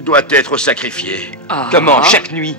doit être sacrifié. Ah. Comment, chaque nuit?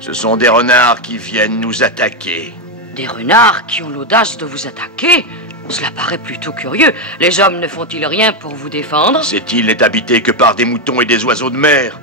Ce sont des renards qui viennent nous attaquer. Des renards qui ont l'audace de vous attaquer? Cela paraît plutôt curieux. Les hommes ne font-ils rien pour vous défendre? Cette île n'est habitée que par des moutons et des oiseaux de mer.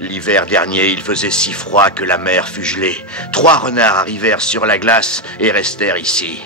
L'hiver dernier, il faisait si froid que la mer fut gelée. 3 renards arrivèrent sur la glace et restèrent ici.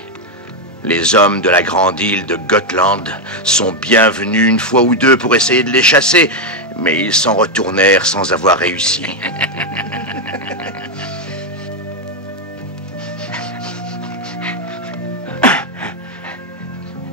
Les hommes de la grande île de Gotland sont bien venus une fois ou deux pour essayer de les chasser, mais ils s'en retournèrent sans avoir réussi.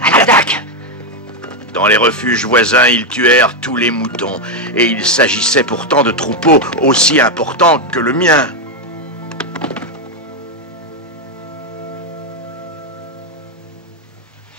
À l'attaque! Dans les refuges voisins, ils tuèrent tous les moutons, et il s'agissait pourtant de troupeaux aussi importants que le mien.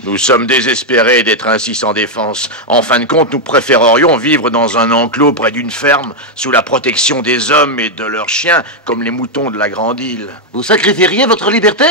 Nous sommes désespérés d'être ainsi sans défense. En fin de compte, nous préférerions vivre dans un enclos près d'une ferme, sous la protection des hommes et de leurs chiens, comme les moutons de la grande île. Vous sacrifieriez votre liberté?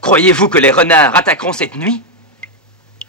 Croyez-vous que les renards attaqueront cette nuit?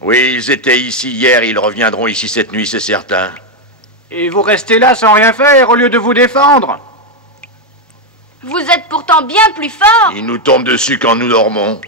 Oui, ils étaient ici hier, ils reviendront ici cette nuit, c'est certain. Et vous restez là sans rien faire au lieu de vous défendre? Vous êtes pourtant bien plus fort. Ils nous tombent dessus quand nous dormons.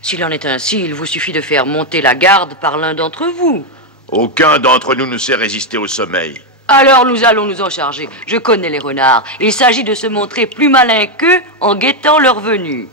S'il en est ainsi, il vous suffit de faire monter la garde par l'un d'entre vous. Aucun d'entre nous ne sait résister au sommeil. Alors nous allons nous en charger. Je connais les renards. Il s'agit de se montrer plus malin qu'eux en guettant leur venue.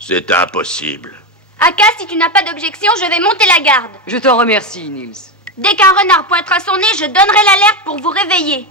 C'est impossible. Aka, si tu n'as pas d'objection, je vais monter la garde. Je t'en remercie, Nils. Dès qu'un renard pointera son nez, je donnerai l'alerte pour vous réveiller.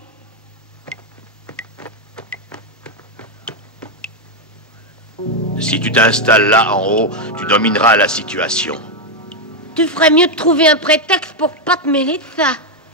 Si tu t'installes là en haut, tu domineras la situation. Tu ferais mieux de trouver un prétexte pour pas te mêler de ça.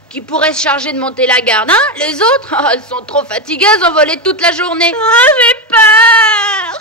Qui pourrait se charger de monter la garde, hein? Les autres, elles sont trop fatiguées, elles ont volé toute la journée. J'ai peur!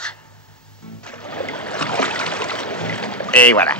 Et voilà.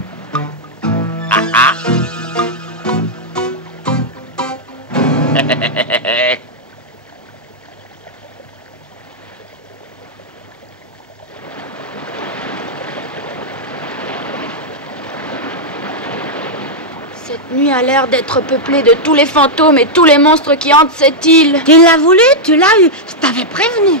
Cette nuit a l'air d'être peuplée de tous les fantômes et tous les monstres qui hantent cette île. Tu l'as voulu, tu l'as eu. Je t'avais prévenu.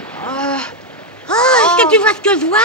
Oh, est-ce que tu vois ce que je vois?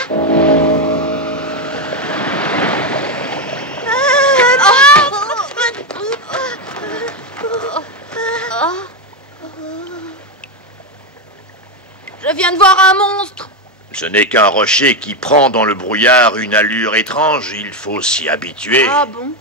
Je viens de voir un monstre. Ce n'est qu'un rocher qui prend dans le brouillard une allure étrange. Il faut s'y habituer. Ah bon?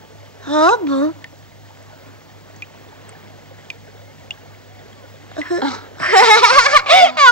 Oh bon.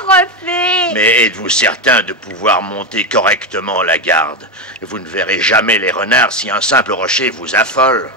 Refait. Mais êtes-vous certain de pouvoir monter correctement la garde? Vous ne verrez jamais les renards si un simple rocher vous affole.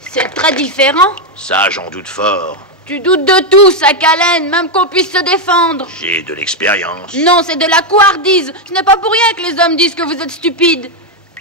C'est très différent. Ça, j'en doute fort. Tu doutes de tout, sac à laine, même qu'on puisse se défendre. J'ai de l'expérience. Non, c'est de la couardise. Ce n'est pas pour rien que les hommes disent que vous êtes stupides.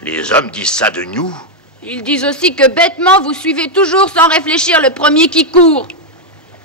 Les hommes disent ça de nous? Ils disent aussi que bêtement, vous suivez toujours sans réfléchir le premier qui court.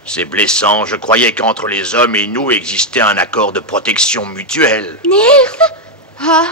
C'est blessant. Je croyais qu'entre les hommes et nous existait un accord de protection mutuelle. Nils? Ah,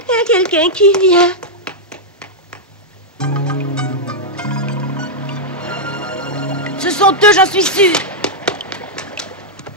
il y a quelqu'un qui vient. Ce sont eux, j'en suis sûre.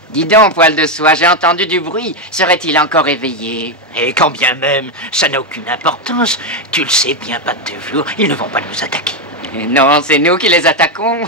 Dis donc, poil de soie, j'ai entendu du bruit. Serait-il encore éveillé? Et quand bien même, ça n'a aucune importance. Tu le sais bien, pas de velours, ils ne vont pas nous attaquer. Non, c'est nous qui les attaquons.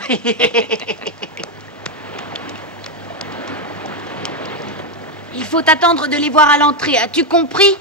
Il faut attendre de les voir à l'entrée, as-tu compris?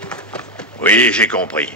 Oui, j'ai compris.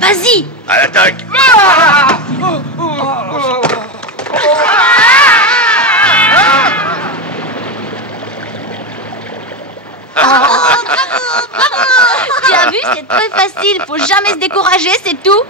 Vas-y! À l'attaque! Tu as vu, c'est très facile, faut jamais se décourager, c'est tout.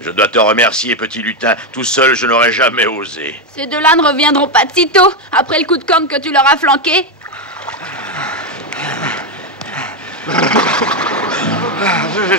Je dois te remercier, petit lutin. Tout seul, je n'aurais jamais osé. Ces deux-là ne reviendront pas de sitôt, après le coup de corne que tu leur as flanqué.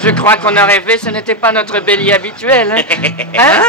Je crois qu'on a rêvé, ce n'était pas notre bélier habituel. Hein?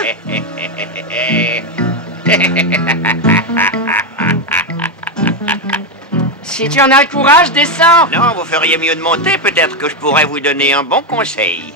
Si tu en as le courage, descends. Non, vous feriez mieux de monter. Peut-être que je pourrais vous donner un bon conseil.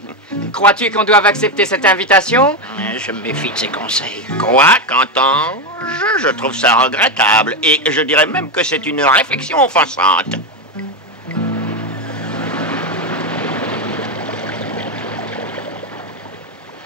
Crois-tu qu'on doive accepter cette invitation? Je me méfie de ces conseils. Quoi qu'entends-je? Je trouve ça regrettable. Et je dirais même que c'est une réflexion offensante.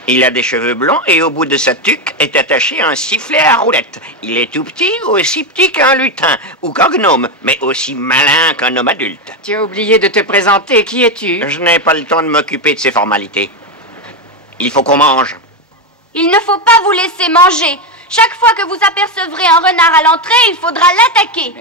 Il a des cheveux blancs et au bout de sa tuque est attaché un sifflet à roulette. Il est tout petit, aussi petit qu'un lutin ou qu'un gnome, mais aussi malin qu'un homme adulte. Tu as oublié de te présenter. Qui es-tu? Je n'ai pas le temps de m'occuper de ces formalités. Il faut qu'on mange. Il ne faut pas vous laisser manger. Chaque fois que vous apercevrez un renard à l'entrée, il faudra l'attaquer.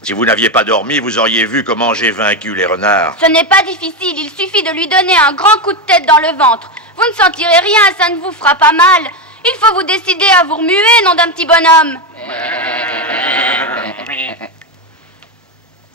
Si vous n'aviez pas dormi, vous auriez vu comment j'ai vaincu les renards. Ce n'est pas difficile, il suffit de lui donner un grand coup de tête dans le ventre. Vous ne sentirez rien, ça ne vous fera pas mal. Il faut vous décider à vous remuer, nom d'un petit bonhomme.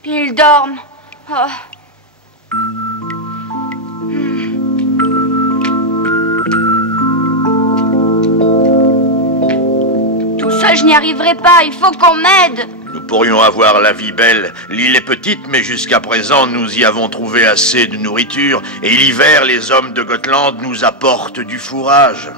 Ils dorment. Oh. Tout seul, je n'y arriverai pas, il faut qu'on m'aide. Nous pourrions avoir la vie belle. L'île est petite, mais jusqu'à présent, nous y avons trouvé assez de nourriture. Et l'hiver, les hommes de Gotland nous apportent du fourrage.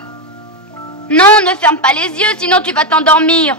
Non, ne ferme pas les yeux, sinon tu vas t'endormir.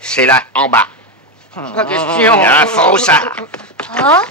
C'est là, en bas. Pas question. Un froussard. Oh.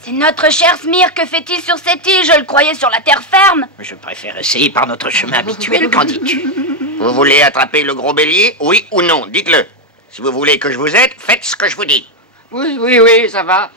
C'est notre cher Smir, que fait-il sur cette île? Je le croyais sur la terre ferme. Je préfère essayer par notre chemin habituel, qu'en dis-tu? Vous voulez attraper le gros bélier, oui ou non? Dites-le. Si vous voulez que je vous aide, faites ce que je vous dis. Oui, ça va.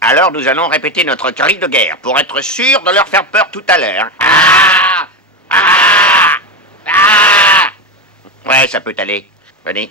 Alors nous allons répéter notre cri de guerre pour être sûr de leur faire peur tout à l'heure. Ah! Ah! Ah! Ouais, ça peut aller. Venez.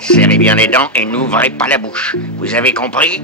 Serrez bien les dents et n'ouvrez pas la bouche. Vous avez compris?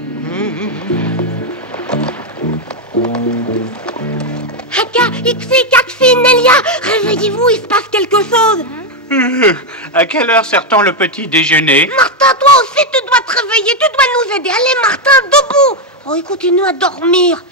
Haka, Ixi, Kakfi, Nelia, réveillez-vous, il se passe quelque chose. À quelle heure sert-on le petit déjeuner? Martin, toi aussi, tu dois te réveiller, tu dois nous aider. Allez, Martin, debout. Oh, il continue à dormir.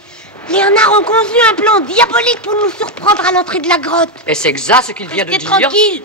Les renards ont conçu un plan diabolique pour nous surprendre à l'entrée de la grotte. Et c'est exact ce qu'il vient de Restez dire. tranquille.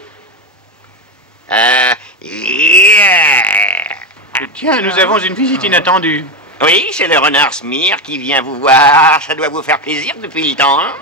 Tiens, nous avons une visite inattendue. Oui, c'est le renard Smir qui vient vous voir. Ça doit vous faire plaisir depuis le temps, hein?